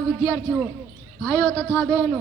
વાળા વિદ્યાર્થીઓ, ભાઈઓ તથા બહેનો,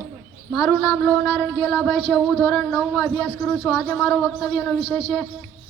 મારું નામ લોનારાયણ ગેલાભાઈ છે। હું ધોરણ 9 માં અભ્યાસ કરું છું। આજે મારો વક્તવ્યનો વિષય છે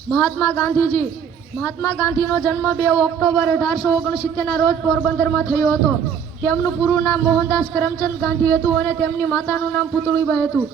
મહાત્મા ગાંધીજી। મહાત્મા ગાંધીનો જન્મ 2 ઓક્ટોબર 1869ના રોજ પોરબંદરમાં થયો હતો। તેમનું પૂરું નામ મોહનદાસ કરમચંદ ગાંધી હતું અને તેમની માતાનું નામ પુતળીબાઈ હતું।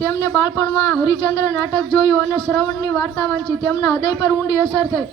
તેમને બાળપણમાં હરિચંદ્ર નાટક જોયું અને શ્રવણની વાર્તા વાંચી। તેમના હૃદય પર ઊંડી અસર થઈ।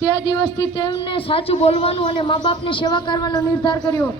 તે દિવસથી તેમને સાચું બોલવાનું અને મા બાપની સેવા કરવાનો નિર્ધાર કર્યો।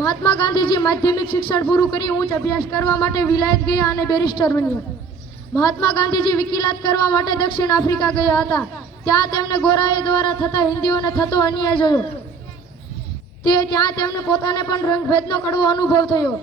મહાત્મા ગાંધીજી માધ્યમિક શિક્ષણ પૂરું કરી ઉચ્ચ અભ્યાસ કરવા માટે વિલાયત ગયા અને બેરિસ્ટર બન્યા। મહાત્મા ગાંધીજી વકીલાત કરવા માટે દક્ષિણ આફ્રિકા ગયા હતા। ત્યાં તેમને ગોરાઓ દ્વારા થતા હિન્દીઓને થતો અન્યાય જોયો। ત્યાં તેમને પોતાને પણ રંગભેદનો કડવો અનુભવ થયો।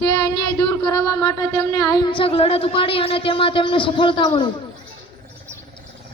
તે અન્યાય દૂર કરવા માટે તેમને અહિંસક લડત ઉપાડી અને તેમાં તેમને સફળતા મળી।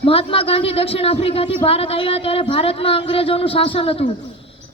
મહાત્મા ગાંધી દક્ષિણ આફ્રિકાથી ભારત આવ્યા ત્યારે ભારતમાં અંગ્રેજોનું શાસન હતું।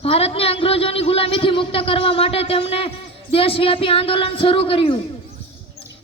ભારતને અંગ્રેજોની ગુલામીથી મુક્ત કરવા માટે તેમણે દેશવ્યાપી આંદોલન શરૂ કર્યું।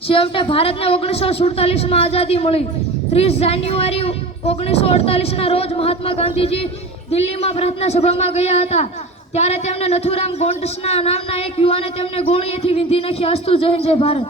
છેવટે ભારતને 1947માં આઝાદી મળી। 30 જાન્યુઆરી 1948ના રોજ મહાત્મા ગાંધીજી દિલ્હીમાં પ્રાર્થના સભામાં ગયા હતા। ત્યારે તેમને નથુરામ ગોડસે નામના એક યુવાને તેમને ગોળીએથી વીંધી નાખી। અસ્તુ, જય હિન્દ, જય ભારત।